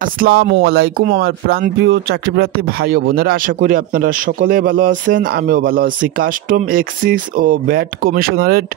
আসসালামু আলাইকুম আমার প্রাণপ্রিয় চাকরিপ্রার্থী ভাই ও বোনেরা, আশা করি আপনারা সকলে ভালো আছেন। আমিও ভালো আছি। কাস্টম এক্সাইজ ও ভ্যাট কমিশনারেট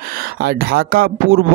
ঢাকা পূর্ব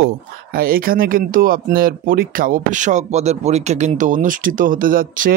এখানে কিন্তু আপনার পরীক্ষা, অফিস সহায়ক পদের পরীক্ষা কিন্তু অনুষ্ঠিত হতে যাচ্ছে।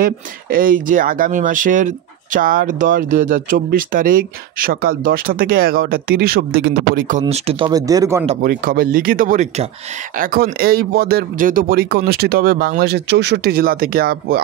এই যে আগামী মাসের 4/10/2024 তারিখ সকাল 10টা থেকে 11টা 30 অবধি কিন্তু পরীক্ষা অনুষ্ঠিত হবে। 1.5 ঘন্টা পরীক্ষা হবে, লিখিত পরীক্ষা। এখন এই পদের যেহেতু পরীক্ষা অনুষ্ঠিত হবে, বাংলাদেশের 64 জেলা থেকে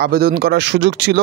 আবেদন করার সুযোগ ছিল।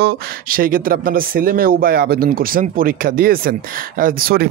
সেই ক্ষেত্রে আপনারা ছেলে মেয়ে উভয় আবেদন করছেন, পরীক্ষা দিয়েছেন,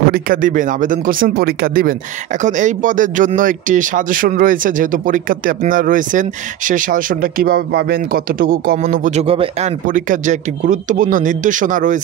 পরীক্ষা দিবেন, আবেদন করছেন, পরীক্ষা দিবেন। এখন এই পদের জন্য একটি সাজেশন রয়েছে, যেহেতু পরীক্ষার্থী আপনারা রয়েছেন, সেই সাজেশনটা কীভাবে পাবেন, কতটুকু কমন উপযোগ হবে, অ্যান্ড পরীক্ষার যে একটি গুরুত্বপূর্ণ নির্দেশনা রয়েছে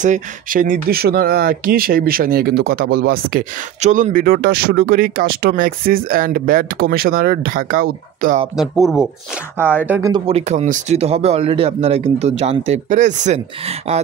সেই নির্দেশনা কি, সেই বিষয় নিয়ে কিন্তু কথা বলবো আজকে। চলুন ভিডিওটা শুরু করি। Custom excise and VAT commissionerate Dhaka আপনার পূর্ব এটার কিন্তু পরীক্ষা অনুষ্ঠিত হবে, অলরেডি আপনারা কিন্তু জানতে পেরেছেন।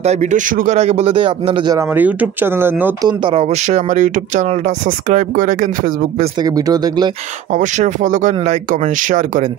তাই ভিডিও শুরু করার আগে বলে দেয়, আপনারা যারা আমার ইউটিউব চ্যানেলে নতুন তারা অবশ্যই আমার ইউটিউব চ্যানেলটা সাবস্ক্রাইব করে রাখেন। ফেসবুক পেজ থেকে ভিডিও দেখলে অবশ্যই ফলো করেন, লাইক কমেন্ট শেয়ার করেন।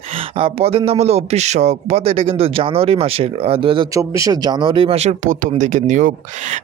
পদের নাম হলো অফিস সহায়ক পদ। এটা কিন্তু জানুয়ারি মাসের 2024 জানুয়ারি মাসের প্রথম দিকে নিয়োগ।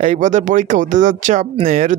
এই পদের পরীক্ষা হতে যাচ্ছে আপনার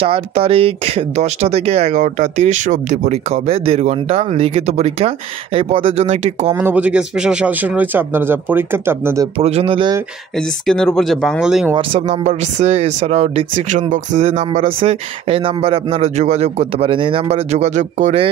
4 তারিখ 10টা থেকে 11টা 30 অবধি পরীক্ষা হবে, 1.5 ঘন্টা লিখিত পরীক্ষা। এই পদের জন্য একটি কমন উপযোগী স্পেশাল সাজেশন রয়েছে। আপনারা যা পরীক্ষাতে আপনাদের প্রয়োজন হলে এই যে স্ক্রিনের উপর যে বাংলা লিঙ্ক হোয়াটসঅ্যাপ নাম্বার আছে, এছাড়াও ডিসক্রিপশন বক্সে যে নাম্বার আছে, এই নাম্বারে আপনারা যোগাযোগ করতে পারেন। এই নাম্বারে যোগাযোগ করে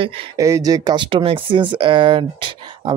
এই যে কাস্টম এক্সাইজ অ্যান্ড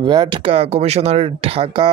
ভ্যাট কমিশনারের ঢাকা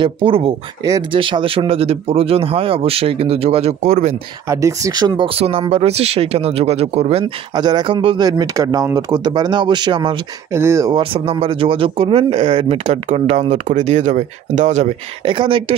যে পূর্ব এর যে সাজেশনটা যদি প্রয়োজন হয় অবশ্যই কিন্তু যোগাযোগ করবেন। আর ডিসক্রিপশন বক্সও নাম্বার রয়েছে, সেইখানেও যোগাযোগ করবেন। আর যারা এখন পর্যন্ত অ্যাডমিট কার্ড ডাউনলোড করতে পারে না, অবশ্যই আমার এই যে হোয়াটসঅ্যাপ নাম্বারে যোগাযোগ করবেন, অ্যাডমিট কার্ড ডাউনলোড করে দেওয়া যাবে। এখানে একটি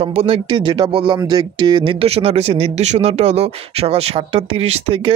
সম্পূর্ণ একটি যেটা বললাম যে একটি নির্দেশনা রয়েছে। নির্দেশনাটা হলো সকাল 7টা 30 থেকে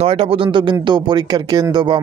9টা পর্যন্ত কিন্তু পরীক্ষার কেন্দ্র বা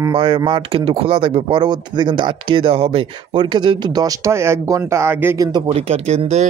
মাঠ কিন্তু খোলা থাকবে, পরবর্তীতে কিন্তু আটকিয়ে দেওয়া হবে। পরীক্ষা যেহেতু 10টায় 1 ঘন্টা আগে কিন্তু পরীক্ষার কেন্দ্রে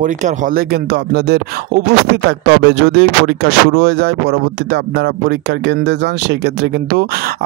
পরীক্ষার হলে কিন্তু আপনাদের উপস্থিত থাকতে হবে। যদি পরীক্ষা শুরু হয়ে যায় পরবর্তীতে আপনারা পরীক্ষার কেন্দ্রে যান, সেই ক্ষেত্রে কিন্তু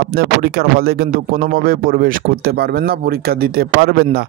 আপনার পরীক্ষার হলে কিন্তু কোনোভাবে প্রবেশ করতে পারবেন না, পরীক্ষা দিতে পারবেন না।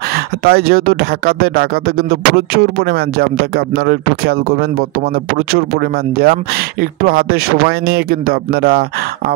তাই যেহেতু ঢাকাতে কিন্তু প্রচুর পরিমাণ জ্যাম থাকে, আপনারা একটু খেয়াল করবেন। বর্তমানে প্রচুর পরিমাণ জ্যাম, একটু হাতে সময় নিয়ে কিন্তু আপনারা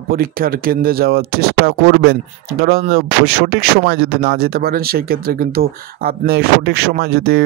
পরীক্ষার কেন্দ্রে যাওয়ার চেষ্টা করবেন। কারণ সঠিক সময় যদি না যেতে পারেন, সেই ক্ষেত্রে কিন্তু আপনি সঠিক সময় যদি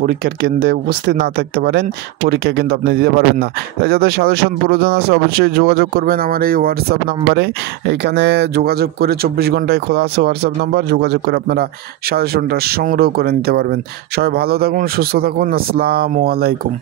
পরীক্ষার কেন্দ্রে উপস্থিত না থাকতে পারেন, পরীক্ষা কিন্তু আপনি দিতে পারবেন না। তাই যাদের সাজেশন প্রয়োজন আছে অবশ্যই যোগাযোগ করবেন আমার এই হোয়াটসঅ্যাপ নাম্বারে। এইখানে যোগাযোগ করে 24 ঘন্টায় খোলা আছে হোয়াটসঅ্যাপ নাম্বার, যোগাযোগ করে আপনারা সাজেশনটা সংগ্রহ করে নিতে পারবেন। সবাই ভালো থাকুন, সুস্থ থাকুন। আসসালামু আলাইকুম।